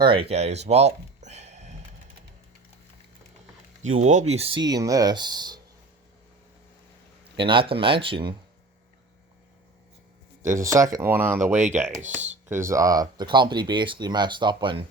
Alright, guys, well, you will be seeing this, and not to mention, there's a second one on the way, guys, because the company basically messed up when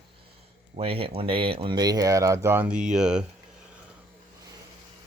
they had done they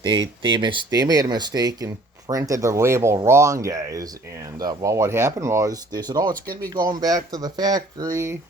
made a mistake and printed the label wrong, guys, and well, what happened was they said, oh, it's gonna be going back to the factory.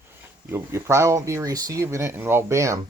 You probably won't be receiving it, and well, bam,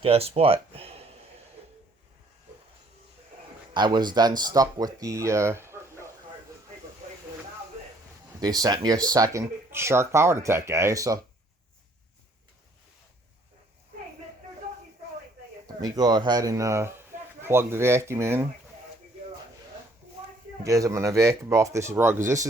guess what? I was then stuck with they sent me a second shark power detect, guys. So let me go ahead and plug the vacuum in. Guys, I'm gonna vacuum off this rug because this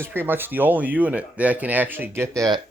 is pretty much the only unit that can actually get that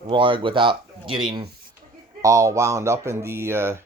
rug without getting all wound up in the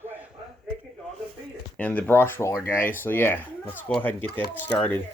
brush roller, guys. So yeah, let's go ahead and get that started.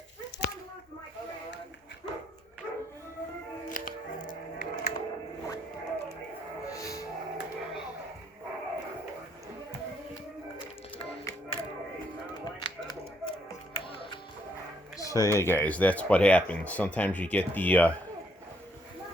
So yeah, guys, that's what happens. Sometimes you get the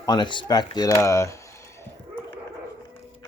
unexpected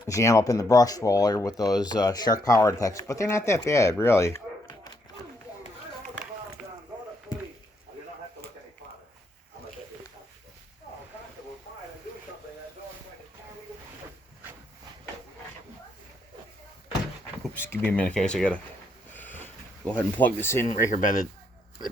jam up in the brush roller with those shark power detects, but they're not that bad, really. Oops, give me a minute, guys. I gotta go ahead and plug this in right here by the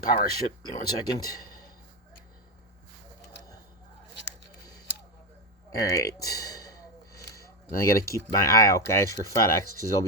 power strip. Give me 1 second. All right. Then I gotta keep my eye out, guys, for FedEx because they'll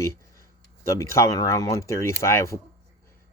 be coming around 1:35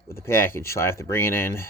with the package, so I have to bring it in.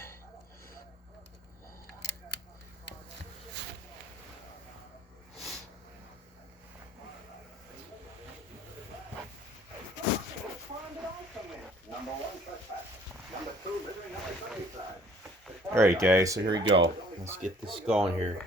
All right, guys. So here we go. Let's get this going here.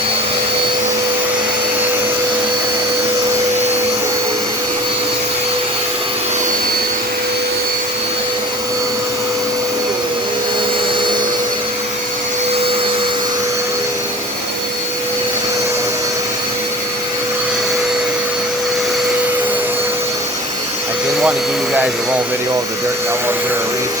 I did want to give you guys a little video of the dirt download here reach.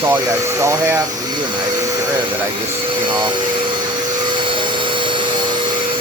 So yeah, I still have the unit. I didn't get rid of it. I just,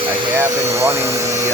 I have been running the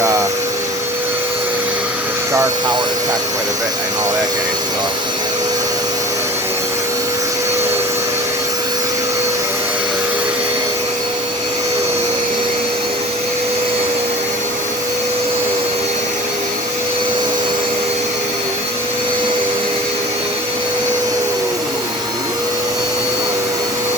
sharp power detect quite a bit. I know that, guys. So.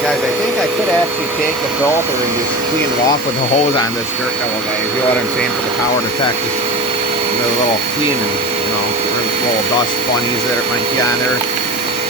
Guys, I think I could actually take the filter and just clean it off with the hose on this dirt level, guys. You know what I'm saying? For the power detector. A little cleaning, little dust bunnies that it might be on there.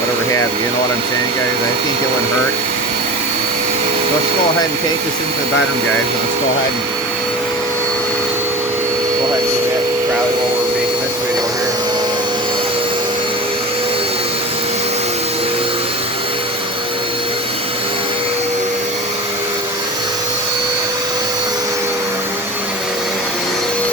Whatever have you. You know what I'm saying, guys? I think it wouldn't hurt. So let's go ahead and take this into the bedroom, guys. Let's go ahead and do that. Probably while we're making this video here.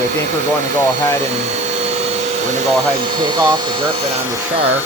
I think we're going to go ahead and take off the dirt bin on the shark.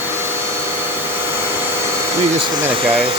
Give me just a minute, guys.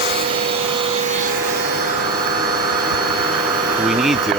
We need to.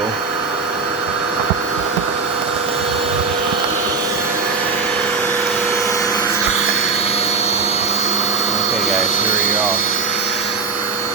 Okay, guys, here we go.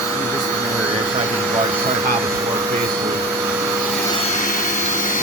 Give me just a minute here so I can turn how this works basically.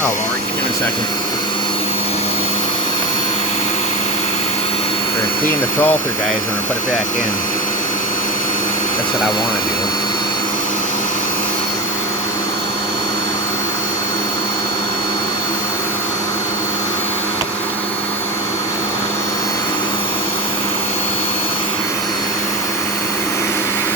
Oh, Lord, give me a second. We're going to clean the filter, guys, and we're going to put it back in. That's what I want to do.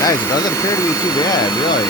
Guys, it doesn't appear to be too bad, really.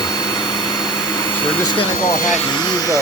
So we're just going to go ahead and use the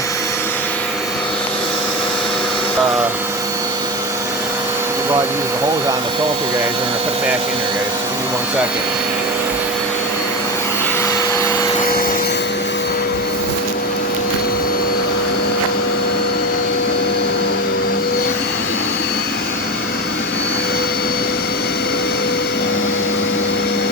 we'll go ahead and use the hose on the filter, guys. We're going to put it back in there, guys. So give me 1 second.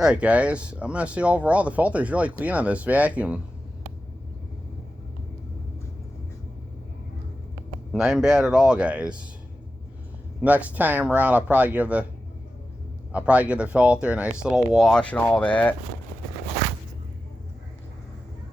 Alright guys, I'm going to say overall the filter is really clean on this vacuum. Not even bad at all, guys. Next time around I'll probably give the filter a nice little wash and all that.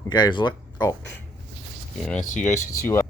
You guys look, oh, yeah, so you guys can see what.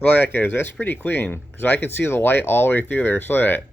Look at that, guys, that's pretty clean because I can see the light all the way through there. So that.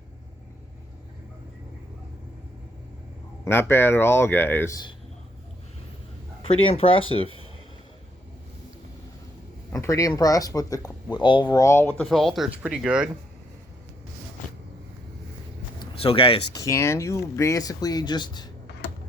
Not bad at all, guys. Pretty impressive. I'm pretty impressed with the overall with the filter. It's pretty good. So, guys, can you basically just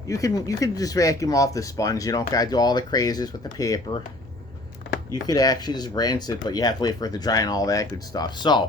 you can just vacuum off the sponge. You don't gotta do all the crazies with the paper. You could actually just rinse it, but you have to wait for it to dry and all that good stuff. So,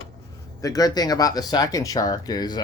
the good thing about the second shark is,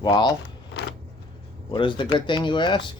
well. What is the good thing, you ask?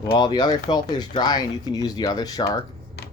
Well, the other filter is dry and you can use the other shark.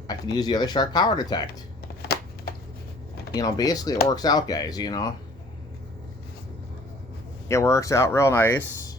I can use the other shark power detect. You know, basically it works out, guys, you know. It works out real nice.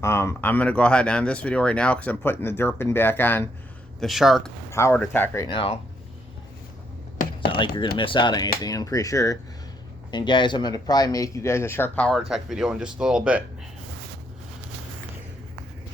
I'm going to go ahead and end this video right now because I'm putting the dirt bin back on the shark power detect right now. It's not like you're going to miss out on anything, I'm pretty sure. And guys, I'm going to probably make you guys a shark power detect video in just a little bit.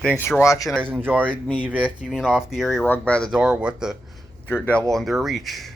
Thanks for watching. You guys enjoyed me vacuuming off the area rug by the door with the Dirt Devil under reach.